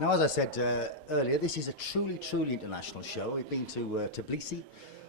Now, as I said earlier, this is a truly international show. We've been to Tbilisi,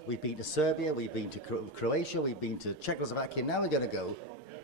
we've been to Serbia, we've been to Croatia, we've been to Czechoslovakia. Now we're going to go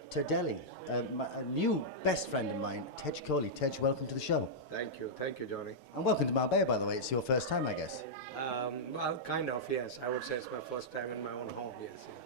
to Delhi. A new best friend of mine, Tej Kohli. Tej, welcome to the show. Thank you, Johnny. And welcome to Marbella, by the way. It's your first time, I guess. Well, kind of, yes. I would say it's my first time in my own home, yes. Yeah.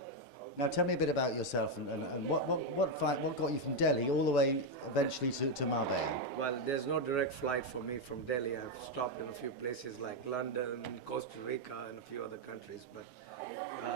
Now, tell me a bit about yourself and what got you from Delhi all the way eventually to Marbella? Well, there's no direct flight for me from Delhi. I've stopped in a few places like London, Costa Rica, and a few other countries. But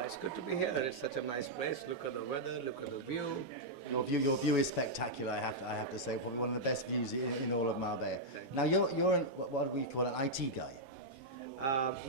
it's good to be here. It's such a nice place. Look at the weather. Look at the view. Your view is spectacular. I have to say, probably one of the best views in all of Marbella. Now, you're what do we call an IT guy?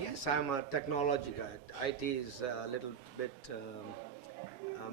Yes, I'm a technology guy. IT is a little bit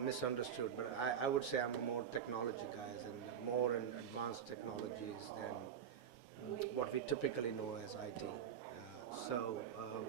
misunderstood, but I would say I'm a more technology guy and more in advanced technologies than what we typically know as IT.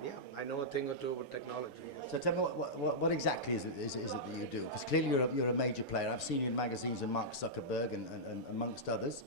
Yeah, I know a thing or two about technology. So tell me, what exactly is it that you do? Because clearly you're a major player. I've seen you in magazines with Mark Zuckerberg and amongst others.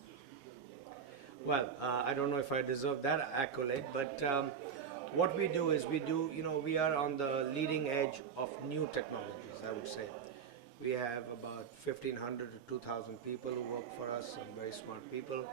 Well, I don't know if I deserve that accolade, but what we do is we are on the leading edge of new technologies, I would say. We have about 1,500 to 2,000 people who work for us, some very smart people,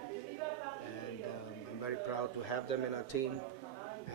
and I'm very proud to have them in our team.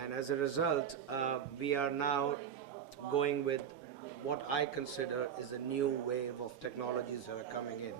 And as a result, we are now going with what I consider is a new wave of technologies that are coming in.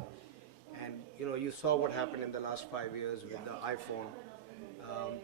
And you saw what happened in the last 5 years with the iPhone.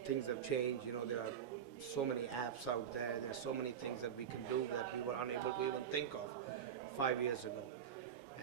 Things have changed. There are so many apps out there. There are so many things that we can do that we were unable to even think of 5 years ago.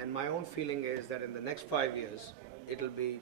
And my own feeling is that in the next 5 years, it'll be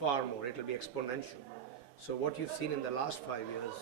far more. It'll be exponential. So what you've seen in the last 5 years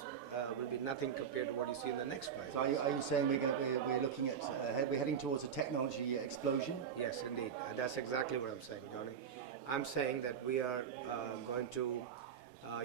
will be nothing compared to what you see in the next 5 years. So are you saying we're looking at we're heading towards a technology explosion? Yes, indeed. That's exactly what I'm saying, Johnny. I'm saying that we are going to.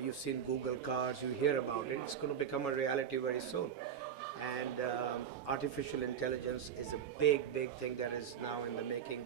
You've seen Google cars. You hear about it. It's going to become a reality very soon. And artificial intelligence is a big thing that is now in the making.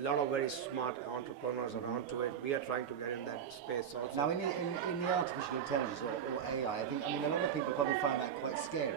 A lot of very smart entrepreneurs are onto it. We are trying to get in that space also. Now, in the artificial intelligence or AI, I mean, a lot of people probably find that quite scary.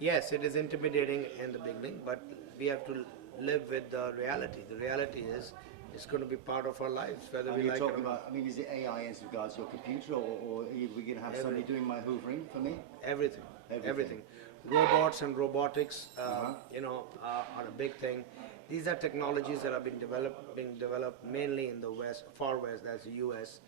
Yes, it is intimidating in the beginning, but we have to live with the reality. The reality is it's going to be part of our lives, whether we like it or not. I mean, is it AI as regards your computer, or are we going to have somebody doing my hoovering for me? Everything. Robots and robotics, are a big thing. These are technologies that have been developed mainly in the West, far West, that's the US,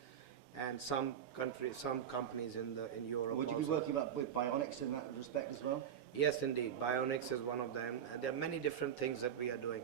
and some companies in Europe. Would you be working with bionics in that respect as well? Yes, indeed. Bionics is one of them. And there are many different things that we are doing.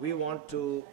We want to,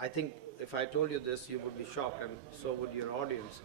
I think if I told you this, you would be shocked, and so would your audience.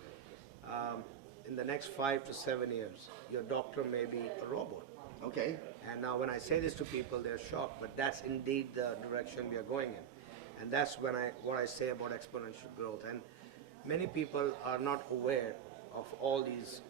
In the next 5 to 7 years, your doctor may be a robot. Okay. And now when I say this to people, they're shocked, but that's indeed the direction we are going in. And that's what I say about exponential growth. And many people are not aware of all these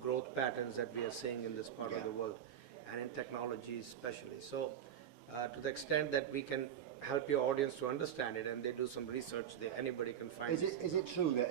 growth patterns that we are seeing in this part of the world, and in technology especially. So to the extent that we can help your audience to understand it, and they do some research, anybody can find it. Is it true that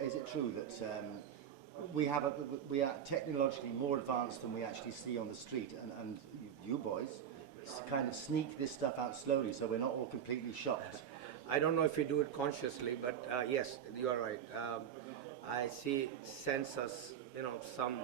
we are technologically more advanced than we actually see on the street, and you boys kind of sneak this stuff out slowly, so we're not all completely shocked? I don't know if we do it consciously, but yes, you are right. I sense us, some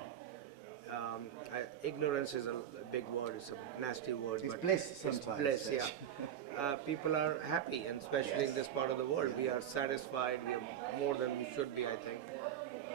ignorance is a big word. It's a nasty word. It's but bliss sometimes. It's bliss, yeah. People are happy, and especially in this part of the world, we are satisfied. We are more than we should be, I think.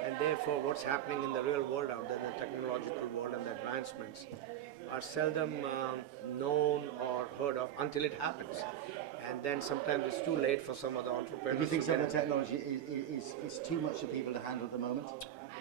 And therefore, what's happening in the real world out there, the technological world and the advancements, are seldom known or heard of until it happens. And then sometimes it's too late for some of the entrepreneurs. Do you think some of the technology is too much for people to handle at the moment?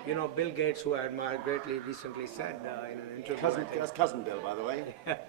Bill Gates, who I admire greatly, recently said in an interview. That's Cousin Bill, by the way.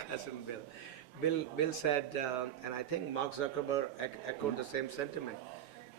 Cousin Bill. Bill said, and I think Mark Zuckerberg echoed the same sentiment,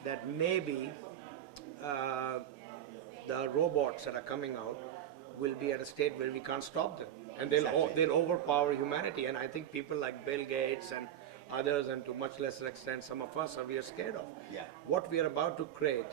that maybe the robots that are coming out will be at a state where we can't stop them, and they'll overpower humanity. And I think people like Bill Gates and others, and to much lesser extent some of us, we are scared of. Yeah. What we are about to create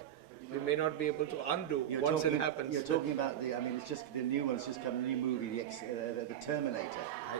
we may not be able to undo once it happens. You're talking about I mean, it's just the new one's just come, the new movie, the Terminator.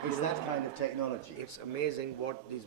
It's that kind of technology. It's amazing what these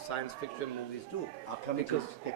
science fiction movies do. They're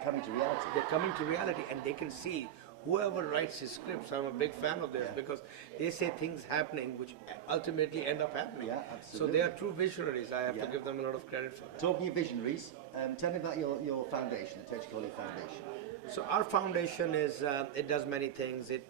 coming to reality. They're coming to reality, and they can see whoever writes his scripts. I'm a big fan of theirs because they say things happening which ultimately end up happening. Yeah, absolutely. So they are true visionaries. I have to give them a lot of credit for that. Talking of visionaries, tell me about your foundation, the Tej Kohli Foundation. So our foundation is, it does many things. It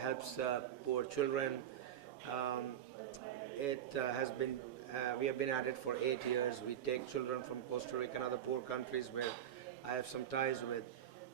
helps poor children. We have been at it for 8 years. We take children from Costa Rica and other poor countries where I have some ties with,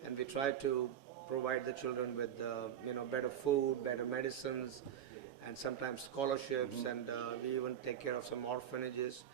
and we try to provide the children with better food, better medicines, and sometimes scholarships, and we even take care of some orphanages.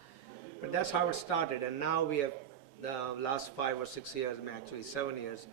But that's how it started, and now we have the last 5 or 6 years, actually 7 years,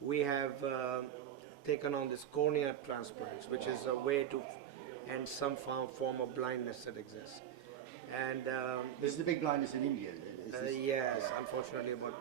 we have taken on this cornea transplants, which is a way to end some form of blindness that exists. And this is the big blindness in India. Yes, unfortunately, but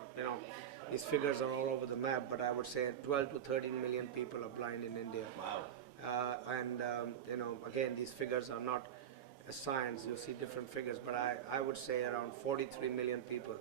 these figures are all over the map. But I would say 12 to 13 million people are blind in India. Wow. Again, these figures are not a science. You see different figures, but I would say around 43 million people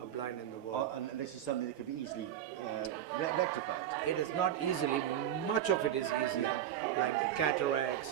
are blind in the world. And this is something that could be easily rectified. It is not easily. Much of it is easy, like cataracts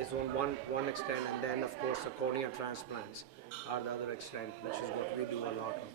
is on one extent, and then of course the cornea transplants are the other extent, which is what we do a lot of.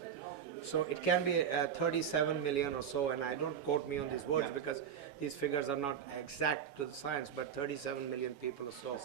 So it can be 37 million or so, and I don't quote me on these words because these figures are not exact to the science, but 37 million people or so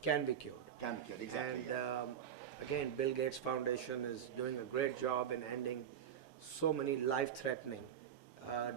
can be cured. Can be cured, exactly. And again, Bill Gates Foundation is doing a great job in ending so many life-threatening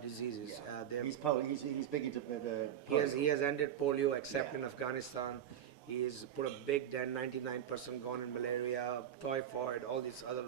diseases. He's big into polio. He has ended polio, except in Afghanistan. He's put a big dent, 99% gone in malaria, typhoid, all these other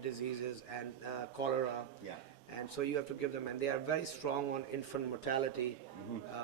diseases, and cholera. Yeah. And so you have to give them, and they are very strong on infant mortality,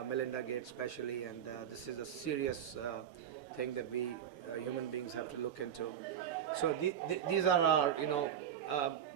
Melinda Gates especially, and this is a serious thing that we human beings have to look into. So these are our,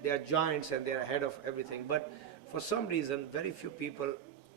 they are giants and they are ahead of everything. But for some reason, very few people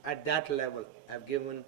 at that level have given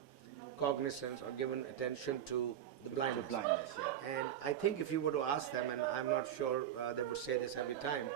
cognizance or given attention to the blindness. And I think if you were to ask them, and I'm not sure they would say this every time,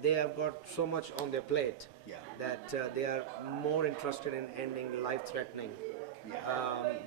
they have got so much on their plate that they are more interested in ending life-threatening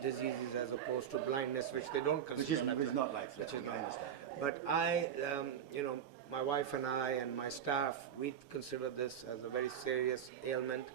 diseases as opposed to blindness, which they don't consider. Which is not life-threatening, I understand. But my wife and I and my staff, we consider this as a very serious ailment.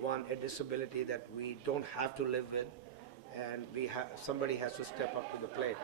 One, a disability that we don't have to live with, and somebody has to step up to the plate.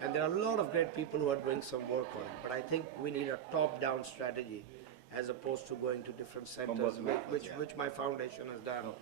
And there are a lot of great people who are doing some work on it, but I think we need a top-down strategy as opposed to going to different centers, which my foundation has done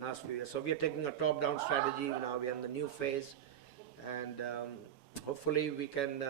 last few years. So we are taking a top-down strategy. Now we are in the new phase, and hopefully we can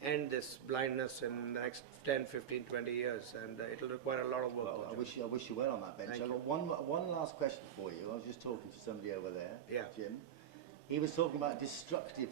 end this blindness in the next 10, 15, 20 years, and it will require a lot of work. Well, I wish you well on that bench. I've got one last question for you. I was just talking to somebody over there, Jim. He was talking about destructive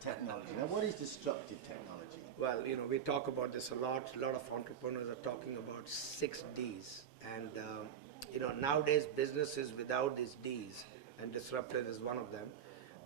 technology. Now, what is destructive technology? Well, we talk about this a lot. A lot of entrepreneurs are talking about 6 Ds, and nowadays businesses without these Ds, and disruptive is one of them.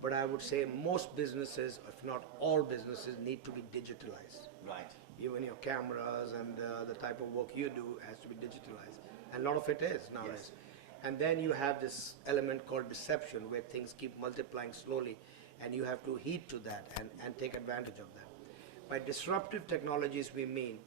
But I would say most businesses, if not all businesses, need to be digitalized. Right. Even your cameras and the type of work you do has to be digitalized. And a lot of it is nowadays. And then you have this element called deception, where things keep multiplying slowly, and you have to heed to that and take advantage of that. By disruptive technologies, we mean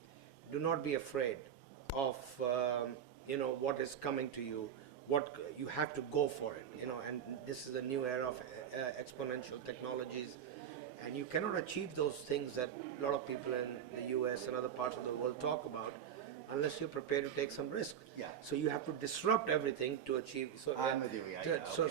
do not be afraid of what is coming to you. What you have to go for it, and this is a new era of exponential technologies, and you cannot achieve those things that a lot of people in the US and other parts of the world talk about unless you're prepared to take some risk. So you have to disrupt everything to achieve. So I'm with you.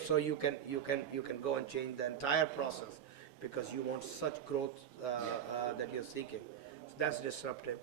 So you can go and change the entire process because you want such growth that you're seeking. So that's disruptive.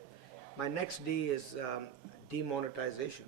My next D is demonetization.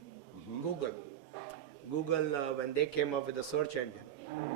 Google, when they came up with the search engine,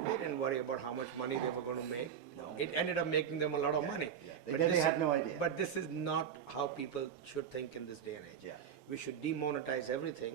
they didn't worry about how much money they were going to make. It ended up making them a lot of money. They had no idea. But this is not how people should think in this day and age. We should demonetize everything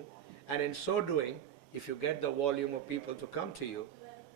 And in so doing, if you get the volume of people to come to you,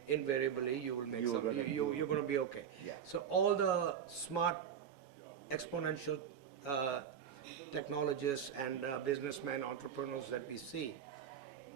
invariably you will make some, you're going to be okay. Yeah. So all the smart exponential technologists and businessmen, entrepreneurs that we see,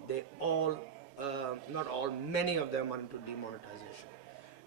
they all, not all, many of them are into demonetization.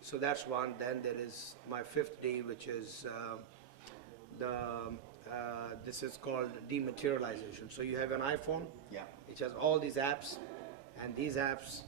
So that's one. Then there is my fifth D, which is this is called dematerialization. So you have an iPhone, Yeah. which has all these apps, and these apps,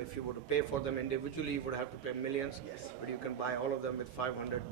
if you were to pay for them individually, you would have to pay millions. Yes. But you can buy all of them with 500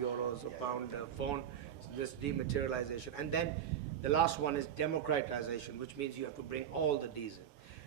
euros or pound phone. So this dematerialization, and then the last one is democratization, which means you have to bring all the Ds in.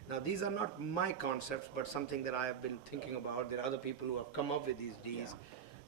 Now these are not my concepts, but something that I have been thinking about. There are other people who have come up with these Ds. Yeah.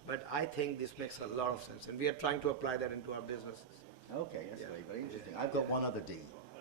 But I think this makes a lot of sense, and we are trying to apply that into our businesses. Okay, that's very, very interesting. I've got one other D,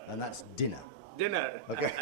and that's dinner. Dinner. Okay.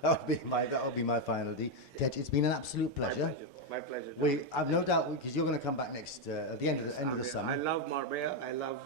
That would be my final D. Tej, it's been an absolute pleasure. My pleasure. I've no doubt, because you're going to come back next, at the end of the summer. I love Marbella. I love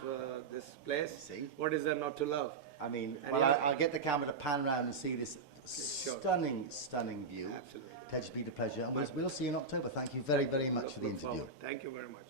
this place. See? What is there not to love? I mean, And well, yeah. I'll get the camera to pan around and see this stunning, stunning view. Absolutely. Tej, it's been a pleasure. And we'll see you in October. Thank you very, very much for the Look interview. forward. Thank you very much.